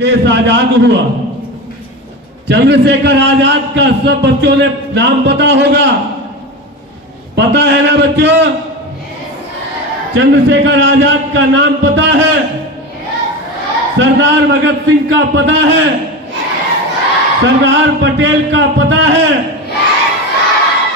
देश आजाद हुआ। चंद्रशेखर आजाद का सब बच्चों ने नाम पता होगा, पता है ना बच्चों? चंद्रशेखर आजाद का नाम पता है? सरदार भगत सिंह का पता है? सरदार पटेल का पता है?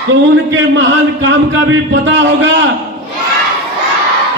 तो उनके महान काम का भी पता होगा।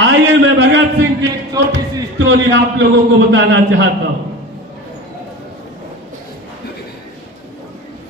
आइए मैं भगत सिंह की एक छोटी सी स्टोरी आप लोगों को बताना चाहता हूं।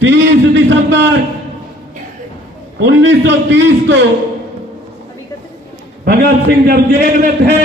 30 दिसंबर 1930 को भगत सिंह जब जेल में थे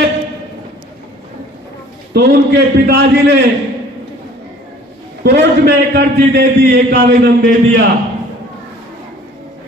तो उनके पिताजी ने कोर्ट में एक अर्जी दे दी, एक आवेदन दे दिया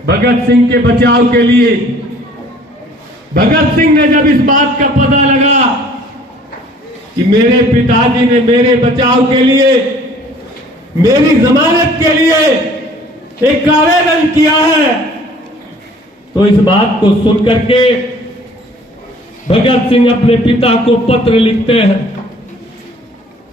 भगत सिंह के बचाव के लिए। भगत सिंह ने जब इस बात का पता लगा कि मेरे पिताजी ने मेरे बचाव के लिए, मेरी जमानत के लिए एक आवेदन किया है, तो इस बात को सुनकर के भगत सिंह अपने पिता को पत्र लिखते हैं।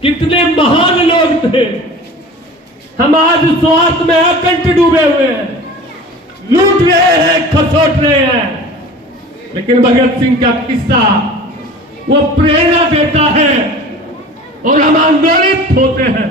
कितने महान लोग थे, हम आज स्वार्थ में अकंठ डूबे हुए हैं, लूट रहे हैं, खसोट रहे हैं, लेकिन भगत सिंह का किस्सा वो प्रेरणा देता है और हम आंदोलित होते हैं।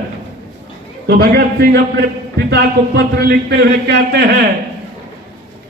तो भगत सिंह अपने पिता को पत्र लिखते हुए कहते हैं,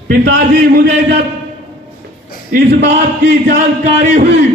पिताजी मुझे जब इस बात की जानकारी हुई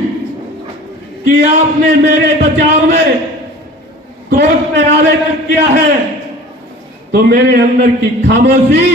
कि आपने मेरे बचाव में कोर्ट में आवेदन किया है, तो मेरे अंदर की खामोशी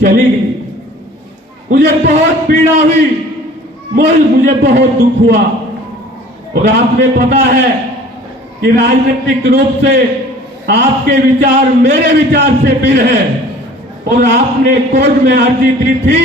चली गई। मुझे बहुत पीड़ा हुई, मुझे बहुत दुख हुआ। और आपने पता है कि राजनीतिक रूप से आपके विचार मेरे विचार से भिन्न है, और आपने कोर्ट में अर्जी दी थी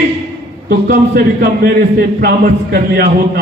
तो कम से भी कम मेरे से परामर्श कर लिया होता।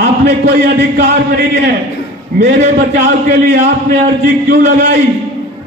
आपने कोई अधिकार नहीं है, मेरे बचाव के लिए आपने अर्जी क्यों लगाई?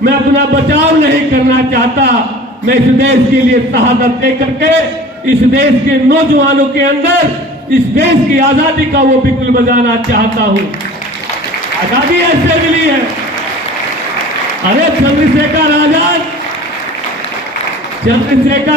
मैं अपना बचाव नहीं करना चाहता, मैं इस देश के लिए शहादत दे करके इस देश के नौजवानों के अंदर इस देश की आजादी का वो बिगुल बजाना चाहता हूं। आजादी ऐसे मिली है। अरे चंद्रशेखर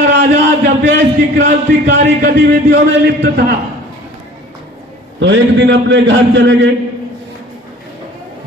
आजाद जब देश की क्रांतिकारी गतिविधियों में लिप्त था तो एक दिन अपने घर चले गए।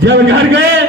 जब घर गए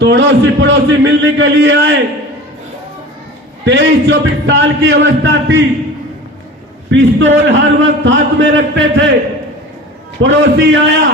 तो अड़ोसी पड़ोसी मिलने के लिए आए। 23-24 साल की अवस्था थी, पिस्तौल हर वक्त हाथ में रखते थे। पड़ोसी आया,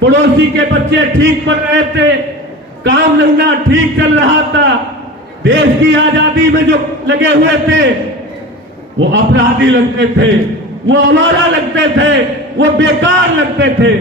पड़ोसी के बच्चे ठीक पढ़ रहे थे, काम धंधा ठीक चल रहा था, देश की आजादी में जो लगे हुए थे वो अपराधी लगते थे, वो अवारा लगते थे, वो बेकार लगते थे।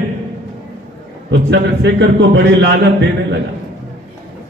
तो चंद्रशेखर को बड़ी लानत देने लगा।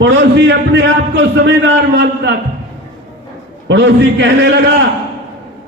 पड़ोसी अपने आप को समझदार मानता था। पड़ोसी कहने लगा,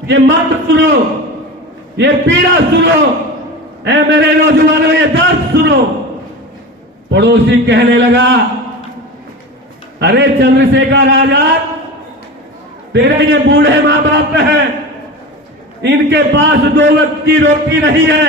ये मत सुनो, ये पीड़ा सुनो, ऐ मेरे नौजवानों ये दर्द सुनो। पड़ोसी कहने लगा, अरे चंद्रशेखर आजाद, तेरे ये बूढ़े मां बाप हैं, इनके पास 2 वक्त की रोटी नहीं है,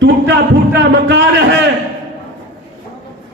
टूटा फूटा मकान है,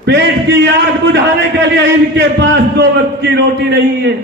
पेट की आग बुझाने के लिए इनके पास 2 वक्त की रोटी नहीं है।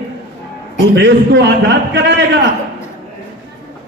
तू देश को आजाद कराएगा,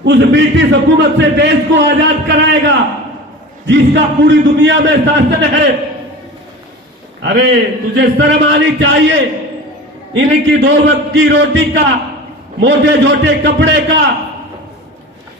उस ब्रिटिश हुकूमत से देश को आजाद कराएगा जिसका पूरी दुनिया में शासन है। अरे तुझे शर्म आनी चाहिए। इनकी 2 वक्त की रोटी का, मोटे झोटे कपड़े का,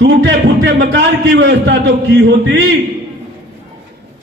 टूटे फूटे मकान की व्यवस्था तो की होती।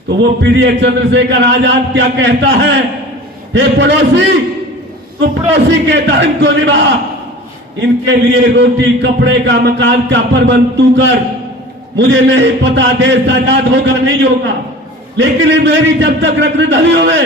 तो वो पीढ़ी चंद्रशेखर आजाद क्या कहता है, हे पड़ोसी, तू पड़ोसी के धर्म को निभा, इनके लिए रोटी कपड़े का मकान का प्रबंध तू कर। मुझे नहीं पता देश आजाद होगा नहीं होगा, लेकिन मेरी जब तक रक्तधलियों में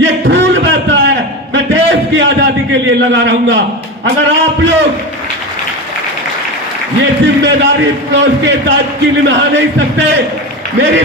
ये खून बहता है, मैं देश की आजादी के लिए लगा रहूंगा। अगर आप लोग ये जिम्मेदारी पड़ोस के साथ की निभा नहीं सकते, मेरी